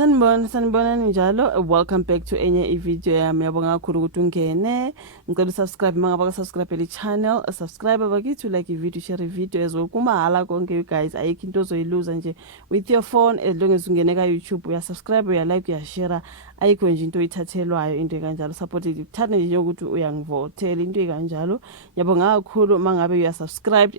Sanibona njalo. Welcome back to enye video yami. Yabonga kakhulu ukuthi ungene. Ngicela usubscribe mangaba ka subscribe le channel. Subscribe abakithi like video, share video as well. Kumahala konke you guys. Ayikho into ozoyiluza nje with your phone as long as ungene ka YouTube uya subscribe, uya like, uya share. Ayikho nje into oyithathelwayo into ekanjalo. Support ithanda nje ukuthi uyangivotela into ekanjalo. Yabonga kakhulu mangabe uya subscribe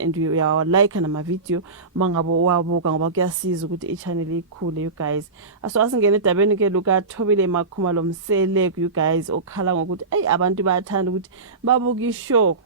and uya like nama video mangabe wabuka ngoba kuyasiza ukuthi i channel ikhule you guys. So asingene edabeni ke luka Thobile Makhumalo Mseleko you guys okhala ngokuthi abantu bayathanda ukuthi babuka ishow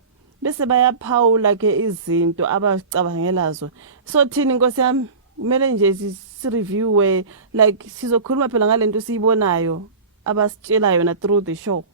bese bayaphawula ke izinto abacabangelazo. So thini Nkosi yami kumele nje si review like sizokhuluma phela ngalento siyibonayo abasitshela yona through the show.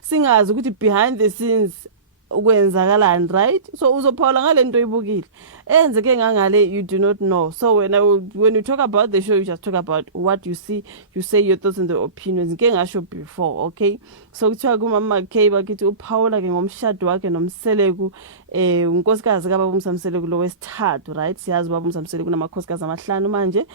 Singazi ukuthi behind the scenes ukwenzakalani, right? So uzophawula ngalento oyibukile enzeke ngangale you do not know. So when you talk about the show you just talk about what you see, you say your thoughts and the opinions. Ngeke ngasho before, okay? So kuthiwa kuMama K bakithi uPaula ke ngomshado wakhe noMseleku unkosikazi kaBaba uMsamseleku lo wesithathu, right? Siyazi uBaba uMsamseleku namakhosikazi amahlanu manje,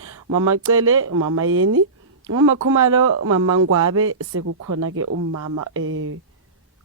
uMama Cele, uMama Yeni, uMama Khumalo, uMama Ngwabe, sekukhona ke umama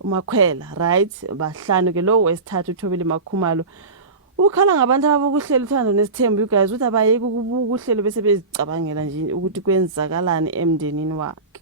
uMakhwela, right? Bahlanu ke lo wesithathu uThobile Makhumalo ukhala ngabantu ababuka uhlelo uthando nesithembu you guys ukuthi abayeke ukubuka uhlelo bese bezicabangela nje ukuthi kwenzakalani emndenini wakhe.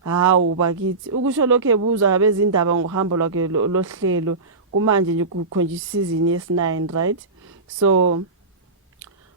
Hawu bakithi ukusho lokho ebuza abezindaba ngohambo lwakhe lohlelo kumanje nje kukhonje season yes9, right? So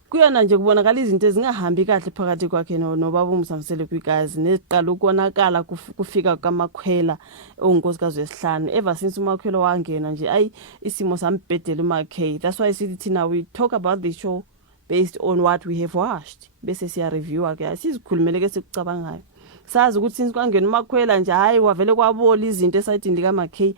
kuyona nje kubonakala izinto ezingahambi kahle phakathi kwakhe noBaba uMsamseleku igazi neziqala ukonakala kufika kaMakhwela onkosikazi wesihlanu. Ever since uMakhwela wangena nje isimo sambhedela uMakhe. That's why sithi thina we talk about the show based on what we have watched bese siya review ke sizikhulumele ke sikucabangayo. Sazi ukuthi since kwangena uMakhwela nje wavele kwabola izinto esayidini lika Makhe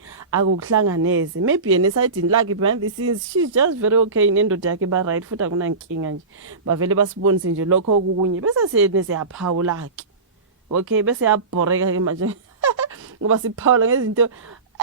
akukuhlanganeze. Maybe yena esayidini lakhe behind the scenes she's just very okay nendoda yakhe ba right futhi akunankinga nje. Bavele basibonise nje lokho okunye bese siyaphawula ke. Okay bese yabhoreka ke manje. Ngoba siphawula ngezinto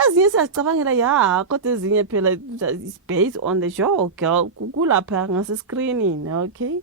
ezinye siyacabangela kodwa ezinye phela is based on the show girl kulapha ngase screening, okay?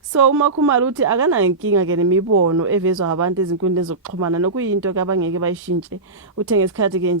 So uMakhumalo uthi akana inkinga ke nemibono evezwa abantu ezinkundleni zokuxhumana nokuyinto ke abangeke bayishintshe. Uthe ngesikhathi ke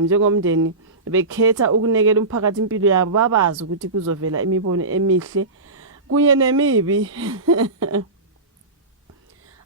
njengomndeni bekhetha ukunekela umphakathi impilo yabo babazi ukuthi kuzovela imibono emihle kunye nemibi.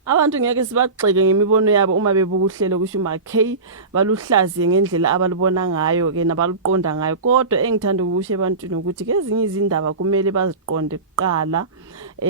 Abantu ngeke sibagxeke ngemibono yabo uma bebuka uhlelo kusho uMakhe baluhlaziye ngendlela abalibona ngayo ke nabaluqonda ngayo. Kodwa engithanda ukusho ebantwini ukuthi kezinye izindaba kumele baziqonde kuqala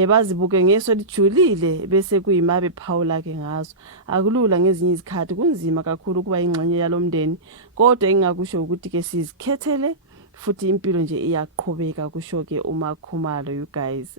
bazibuke ngeso lijulile bese kuyima bephawula ke ngazo. Akulula ngezinye izikhathi kunzima kakhulu kuba ingxenye yalomndeni kodwa engakusho ukuthi ke sizikhethele futhi impilo nje iyaqhubeka kusho ke uMakhumalo you guys.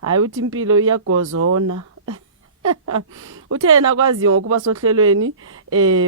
Hayi uthi impilo iyagozona. Uthena kwaziyo ngokuba sohlelweni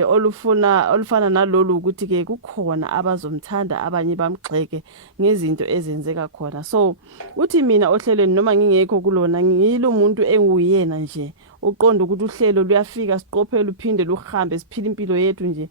olufana nalolu ukuthi ke kukhona abazomthanda abanye bamgxeke ngezinto ezenzeka khona. So uthi mina ohlelweni noma ngingekho kulona ngiyilo umuntu enguyena nje uqonda ukuthi uhlelo luyafika siqophela uphinde luhambe siphila impilo yethu nje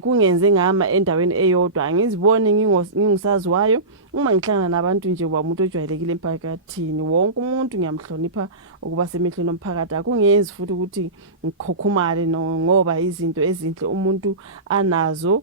kungenze ngama endaweni eyodwa. Angizibone ngingisaziwayo uma ngihlangana nabantu nje umuntu ojwayelekile emphakathini. Wonke umuntu ngiyamhlonipha ukuba semehlweni omphakathi. Akungenzi futhi ukuthi ngikhokhumale ngoba izinto ezinhle umuntu anazo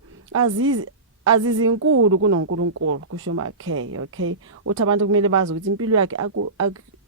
azizinkulu kunoNkulunkulu kusho Makhe, okay? Uthi abantu kumele bazi ukuthi impilo yakhe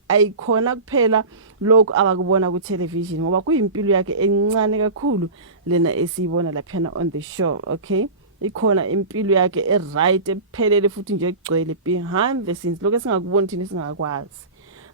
ayikhona kuphela lokho abakubona ku television ngoba kuyimpilo yakhe encane kakhulu lena esiyibona lapha on the show, okay? Ikhona impilo yakhe right ephelele futhi nje egcwele behind the scenes lokho esingakuboni thina singakwazi.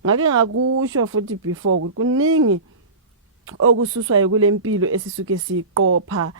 Ngake ngakusho futhi before ukuthi kuningi okususwayo kule mpilo esisuke siqopha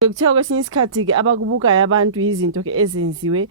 kuthiwa kwesinye isikhathi ke abakubukayo abantu izinto ke ezenziwe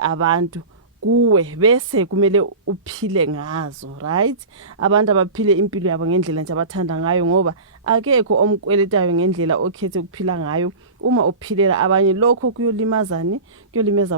abantu kuwe bese kumele uphile ngazo, right? Abantu abaphile impilo yabo ngendlela nje abathanda ngayo ngoba akekho omkweletayo ngendlela okhethe ukuphila ngayo. Uma uphilela abanye lokho kuyolimeza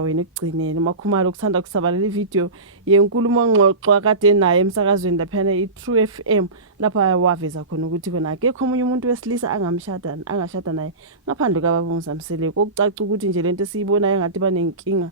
wena ekugcineni. uMakhumalo ukuthanda kusabalela ivideo yenkulumo ngxoxo kade naye emsakazweni lapha iTrue FM lapha waveza khona ukuthi kona akekho omunye umuntu wesilisa angashada naye ngaphandle kaBaba uMsamseleku. Okucaca ukuthi nje lento esiyibonayo ngathi banenkinga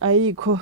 ayikho.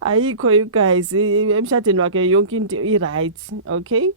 ayikho you guys emshadweni wakhe yonke into i-right, okay?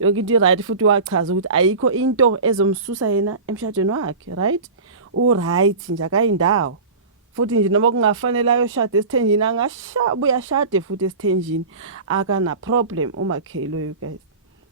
Yonke into i-right futhi wachaza ukuthi ayikho into ezomsusa yena emshadweni wakhe, right? U-right nje akayindawo. Futhi nje noma kungafanele ayoshada esithenjini uyashade futhi esithenjini akana problem uMakhelo you guys.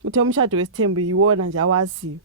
Uthe umshado wesithembu yiwona nje awaziyo.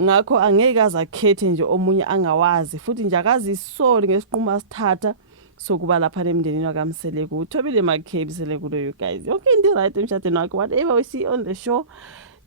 Ngakho angeke azakhethe nje omunye angawazi futhi nje akazisoli ngesiqhuma asithatha sokuba lapha emndenini wakamseleko. Uthobile Makhelo Selekulo you guys. Yonke into right emshadweni wakhe, whatever we see on the show,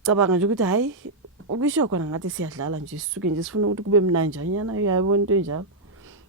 cabanga nje ukuthi hayi ukisho khona ngathi siyadlala nje sisuke nje sifuna ukuthi kube mnanjanyana uyayibona into enjalo.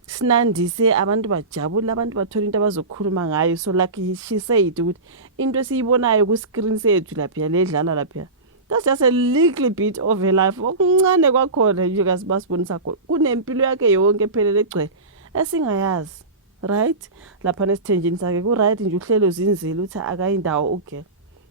Sinandise abantu bajabule, abantu bathola into abazokhuluma ngayo. So like she said ukuthi into esiyibonayo ku screen sethu lapha ledlala lapha, that's just a little bit of her life. Okuncane kwakhona you guys basibonisa khona kunempilo yakhe yonke ephelele egcwele esingayazi, right? Lapha nesithenjini sakhe ku right nje uhlelo zinzile uthi akayindawo okay.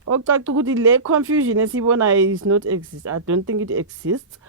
Okucaca ukuthi le confusion esibonayo is not exist. I don't think it exists.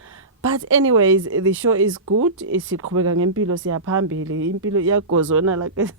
But anyways, the show is good. Siqhubeka ngempilo siyaphambili. Impilo iyagozona like.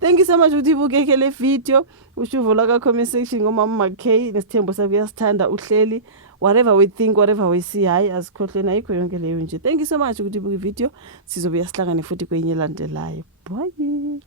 Thank you so much ukuthi ibukeke le video. Ushuvo la ka comment section ngomama K nesithembo sakhe uyasithanda uhleli. Whatever we think, whatever we see, hayi asikhohle na ikho yonke leyo nje. Thank you so much ukuthi ibuke video. Sizobuya sihlangane futhi kwenye landelayo. Bye.